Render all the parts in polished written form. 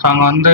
So அங்கே வந்து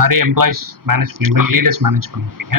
நிறைய எம்ப்ளாயிஸ் மேனேஜ் பண்ணிருப்பீங்க, லீடர்ஸ் மேனேஜ் பண்ணியிருப்பீங்க.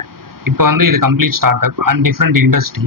இப்போ வந்து இது complete start up and different industry.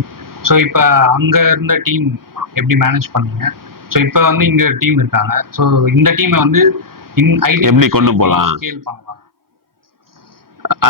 So இப்போ அங்கே இருந்த டீம் எப்படி மேனேஜ் பண்ணீங்க? ஸோ இப்போ வந்து இங்கே டீம் இருக்காங்க. ஸோ இந்த டீமை வந்து எப்படி கொண்டு போகலாம், ஸ்கேல் பண்ணலாம்?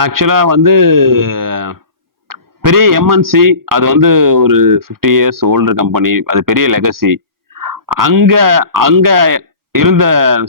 ஆக்சுவலா வந்து பெரிய எம்என்சி அது வந்து ஒரு 50 இயர்ஸ் ஓல்டு கம்பெனி, அது பெரிய லெகசி. அங்க அங்க இருந்த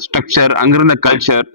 ஸ்ட்ரக்சர், அங்க இருந்த கல்ச்சர்,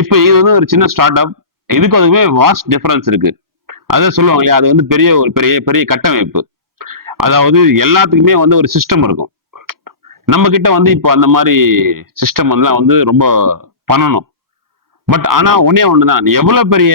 இப்ப இது வந்து ஒரு சின்ன ஸ்டார்ட் அப். இதுக்கு அதுவுமே வாஸ்ட் டிஃபரன்ஸ் இருக்கு. அதை சொல்லுவாங்க இல்லையா, அது வந்து பெரிய ஒரு பெரிய பெரிய கட்டமைப்பு. அதாவது எல்லாத்துக்குமே வந்து ஒரு சிஸ்டம் இருக்கும். நம்ம கிட்ட வந்து இப்போ அந்த மாதிரி சிஸ்டம் வந்து ரொம்ப பண்ணணும். பட் ஆனா ஒன்னே ஒண்ணுதான், எவ்வளவு பெரிய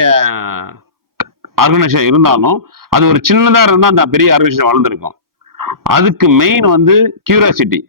ஆர்கனைசேஷன் இருந்தாலும் அது ஒரு சின்னதா இருந்தா அந்த பெரிய ஆர்கனைசேஷன் வளர்ந்துருக்கும். அதுக்கு மெயின் வந்து கியூரியாசிட்டி,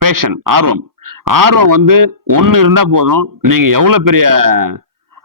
பேஷன், ஆர்வம். ஆர்வம் வந்து ஒண்ணு இருந்தா போதும், நீங்க எவ்வளவு பெரிய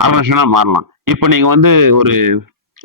ஆர்கனைசேஷனா மாறலாம். இப்போ நீங்க வந்து ஒரு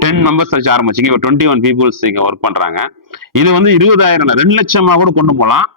10 மெம்பர்ஸ் வச்சு ஆரம்பிச்சிங்க, இப்போ 21 பீப்புள்ஸ் இங்க ஒர்க் பண்றாங்க. இது வந்து 20,000 2 லட்சமா கூட கொண்டு போகலாம்.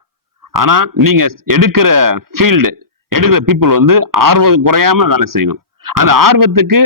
ஆனா நீங்க எடுக்கிற ஃபீல்டு, எடுக்கிற பீப்புள் வந்து ஆர்வம் குறையாம வேலை செய்யணும். அந்த ஆர்வத்துக்கு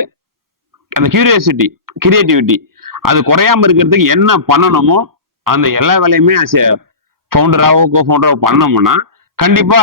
அந்த கியூரியாசிட்டி, கிரியேட்டிவிட்டி அது குறையாம இருக்கிறதுக்கு என்ன பண்ணணுமோ அந்த எல்லா வேலையுமே ஃபவுண்டராவோ கோ ஃபவுண்டராவோ பண்ணோம்னா கண்டிப்பா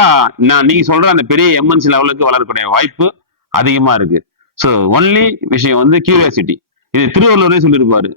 நீங்க சொல்ற அந்த பெரிய எம்என்சி லெவலுக்கு வளரக்கூடிய வாய்ப்பு அதிகமா இருக்கு. ஸோ ஒன்லி விஷயம் வந்து கியூரியாசிட்டி. இது திருவள்ளுவரே சொல்லியிருப்பாரு,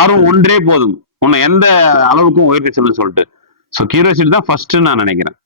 ஆர்வம் ஒன்றே போதும் உன்னை எந்த அளவுக்கும் உயர்த்தி சொல்லுன்னு சொல்லிட்டு. ஸோ கியூரியாசிட்டி தான் ஃபர்ஸ்ட் நான் நினைக்கிறேன்.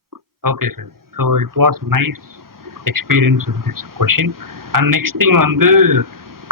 Okay sir. So it was nice experience with this question. And next thing வந்து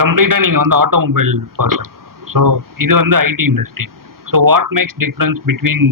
கம்ப்ளீட்டாக நீங்கள் வந்து ஆட்டோமொபைல் பர்சன். ஸோ இது வந்து IT industry. So what makes difference between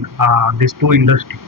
this two industry?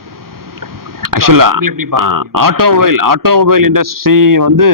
ஆக்சுவலா ஆட்டோமொபைல் இண்டஸ்ட்ரி வந்து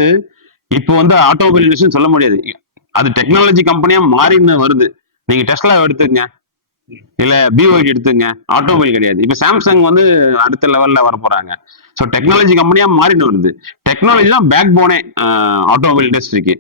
இப்போ வந்து ஆட்டோமொபைல் இண்டஸ்ட்ரி சொல்ல முடியாது, அது டெக்னாலஜி கம்பெனியா மாறின்னு வருது. நீங்க டெஸ்லா எடுத்துங்க, இல்ல பிஓடி எடுத்துங்க, ஆட்டோமொபைல் கிடையாது. இப்ப சாம்சங் வந்து அடுத்த லெவல்ல வர போறாங்க. ஸோ டெக்னாலஜி கம்பெனியா மாறின்னு வருது. டெக்னாலஜி தான் பேக் போனே ஆட்டோமொபைல் இண்டஸ்ட்ரிக்கு.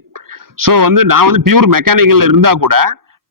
ஸோ வந்து நான் வந்து பியூர் மெக்கானிக்கல் இருந்தா கூட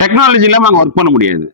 டெக்னாலஜி இல்லாம அங்க ஒர்க் பண்ண முடியாது.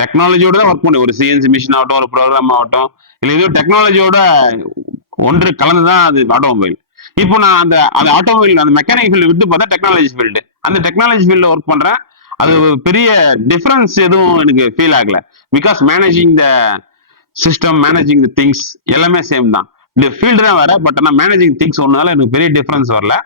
டெக்னாலஜியோட தான் ஒர்க் பண்ணு, ஒரு சிஎன்சி மிஷின் ஆகட்டும், ஒரு ப்ரோக்ராம் ஆகட்டும், இல்லை ஏதோ டெக்னாலஜியோட ஒன்று கலந்துதான் அது ஆட்டோமொபைல். இப்போ நான் அந்த ஆட்டோமொபைல் அந்த மெக்கானிக் ஃபீல்டு விட்டு பார்த்தா டெக்னாலஜி ஃபீல்டு, அந்த டெக்னாலஜி ஃபீல்டில் ஒர்க் பண்றேன். அது பெரிய டிஃபரன்ஸ் எதுவும் எனக்கு ஃபீல் ஆகல. Because managing the system, managing the things எல்லாமே சேம் தான். இந்த ஃபீல்டு தான் வேற, பட் ஆனால் மேனேஜிங் திங்ஸ் ஒன்னால எனக்கு பெரிய டிஃபரன்ஸ் வரல.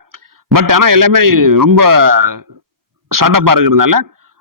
பட் ஆனால் எல்லாமே ரொம்ப ஸ்டார்ட் அப்பாக இருக்கிறதுனால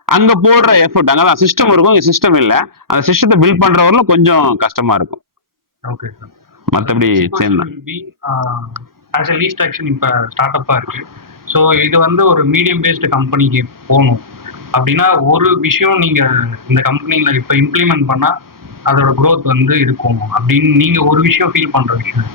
அங்க போடுற எஃபர்ட், அங்கதான் சிஸ்டம் இருக்கும், சிஸ்டம் இல்ல, அந்த சிஸ்டத்தை பில்ட் பண்றவர்களும் கொஞ்சம் கஷ்டமா இருக்கும். Okay sir. மற்றபடி சேம் தான். ஆஸ் எ லீஸ்ட் ஆக்ஷன் இப்போ ஸ்டார்ட் அப்பா இருக்கு. ஸோ இது வந்து ஒரு மீடியம் பேஸ்டு கம்பெனிக்கு போகணும் அப்படின்னா ஒரு விஷயம் நீங்க இந்த கம்பெனியில இப்போ இம்ப்ளிமெண்ட் பண்ணா அதோட க்ரோத் வந்து இருக்கும் அப்படின்னு நீங்க ஒரு விஷயம் ஃபீல் பண்ற விஷயம்?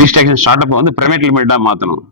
லீஸ்ட் ஆக்ஷன் ஸ்டார்ட் அப் வந்து பிரைவேட் லிமிட்டா மாத்தணும்.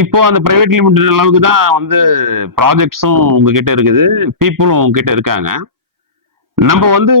இப்போ அந்த பிரைவேட் லிமிடெட் அளவுக்கு தான் வந்து ப்ராஜெக்ட்ஸும் உங்ககிட்ட இருக்குது, பீப்புளும் உங்ககிட்ட இருக்காங்க. நம்ம வந்து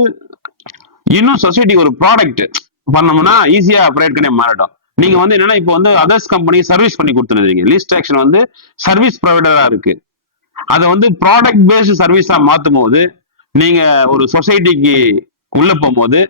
இன்னும் சொசைட்டி ஒரு ப்ராடக்ட் பண்ணோம்னா ஈஸியா பிரைவேட் கம்பெனி மாறிடும். நீங்க வந்து என்னன்னா இப்போ வந்து அதர்ஸ் கம்பெனி சர்வீஸ் பண்ணி கொடுத்துருந்தீங்க. லீஸ்ட் ஆக்ஷன் வந்து சர்வீஸ் ப்ரொவைடரா இருக்கு. அதை வந்து ப்ராடக்ட் பேஸ்ட் சர்வீஸா மாத்தும் போது நீங்க ஒரு சொசைட்டிக்கு உள்ள போகும்போது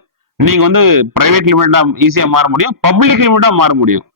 நீங்க வந்து பிரைவேட் லிமிட்டா ஈஸியா மாற முடியும், பப்ளிக் லிமிட்டா மாற முடியும்.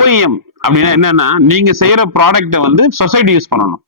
ஓஎம் அப்படின்னா என்னன்னா, நீங்க செய்யற ப்ராடக்ட வந்து சொசைட்டி யூஸ் பண்ணணும்.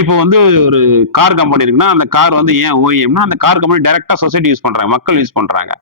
இப்போ வந்து ஒரு கார் கம்பெனி இருக்குன்னா அந்த கார் வந்து ஏன் ஓஎம்னா, அந்த கார் கம்பெனி டைரக்டா சொசைட்டி யூஸ் பண்றாங்க, மக்கள் யூஸ் பண்றாங்க.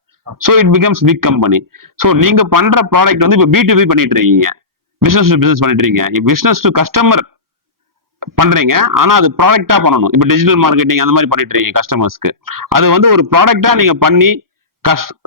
So it becomes big company. So நீங்க பண்ற ப்ராடக்ட் வந்து இப்போ B2B பண்ணிட்டு இருக்கீங்க, பிசினஸ் டு பிசினஸ் பண்ணிட்டு இருக்கீங்க, பிசினஸ் டு கஸ்டமர் பண்றீங்க. ஆனா அது ப்ராடக்டா பண்ணணும். இப்போ டிஜிட்டல் மார்க்கெட்டிங் அந்த மாதிரி பண்ணிட்டு இருக்கீங்க கஸ்டமர்ஸ்க்கு. அது வந்து ஒரு ப்ராடக்டா நீங்க பண்ணி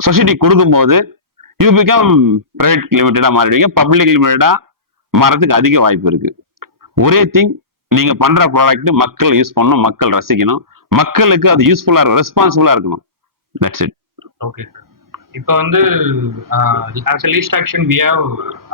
சொசைட்டி கொடுக்கும் போது யூ பிகம் பிரைவேட் லிமிட்டடா மாறிடுவீங்க, பப்ளிக் லிமிட்டடா மாறதுக்கு அதிக வாய்ப்பு இருக்கு. ஒரே திங், நீங்க பண்ற ப்ராடக்ட் மக்கள் யூஸ் பண்ணணும், மக்கள் ரசிக்கணும், மக்களுக்கு அது யூஸ்ஃபுல்லா இருக்கும், ரெஸ்பான்சிபிளா இருக்கணும். That's it. Okay sir. இப்போ வந்து as a least action we have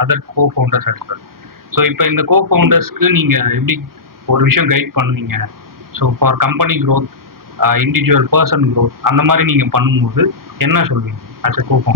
other co founders as well. So இப்போ இந்த கோ ஃபவுண்டர்ஸ்க்கு நீங்க எப்படி ஒரு விஷயம் கைட் பண்ணுவீங்க? So for company growth, individual person growth, அந்த மாதிரி நீங்க பண்ணும்போது என்ன சொல்வீங்க?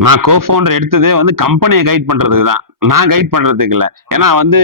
நான் கோ ஃபவுண்டர் எடுத்ததே வந்து கம்பெனியை கைட் பண்றதுக்கு தான், நான் கைட் பண்றதுக்கு இல்லை. ஏன்னா வந்து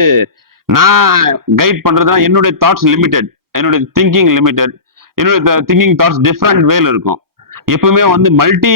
நான் கைட் பண்றதுனா என்னுடைய தாட்ஸ் லிமிடெட், என்னுடைய திங்கிங் லிமிடெட், என்னுடைய திங்கிங் தாட்ஸ் டிஃப்ரெண்ட் வேல இருக்கும். எப்பவுமே வந்து மல்டி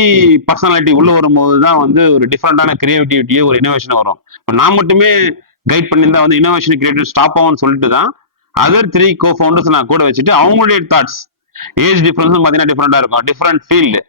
பர்சனாலிட்டி உள்ள வரும்போது தான் வந்து ஒரு டிஃப்ரெண்டான கிரியேட்டிவிட்டியோ ஒரு இனோவேஷன் வரும். நான் மட்டுமே கைட் பண்ணியிருந்தா வந்து இன்னோவேஷன் கிரியேட்டிவ் ஸ்டாப் ஆகும்னு சொல்லிட்டு தான் அதர் 3 co-founders நான் கூட வச்சுட்டு அவங்களுடைய தாட்ஸ் ஏஜ் டிஃபரன்ஸும் பார்த்தீங்கன்னா டிஃப்ரெண்டா இருக்கும், டிஃப்ரெண்ட் ஃபீல்டு.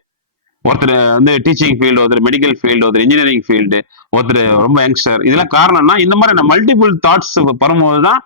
ஒருத்தர் வந்து டீச்சிங் ஃபீல்டு, ஒருத்தர் மெடிக்கல் ஃபீல்டு, ஒருத்தர் இன்ஜினியரிங் ஃபீல்டு, ஒருத்தர் ரொம்ப யங்ஸ்டர். இதெல்லாம் காரணம்னா இந்த மாதிரி மல்டிபிள் தாட்ஸ் வரும்போது தான்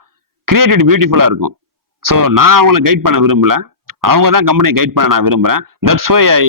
கிரியேட்டிவிட்டி பியூட்டிஃபுல்லா இருக்கும். ஸோ நான் அவங்களை கைட் பண்ண விரும்பல, அவங்க தான் கம்பெனியை கைட் பண்ண நான் விரும்புறேன். That's why I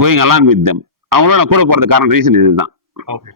going along with them. அவங்களோட நான் கூட போறது காரணம் ரீசன் இதுதான். Okay,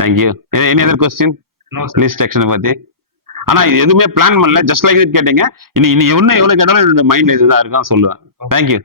thank you. Any other question list ஆக்ஷனை பத்தி? ஆனா இது எதுவுமே பிளான் பண்ணல, ஜஸ்ட் லைக் கேட்டீங்க. இனி இன்னும் எவ்வளவு கேட்டாலும் என்னோட மைண்ட்ல இதுதான் இருக்கான்னு சொல்லுவேன். தேங்க்யூ.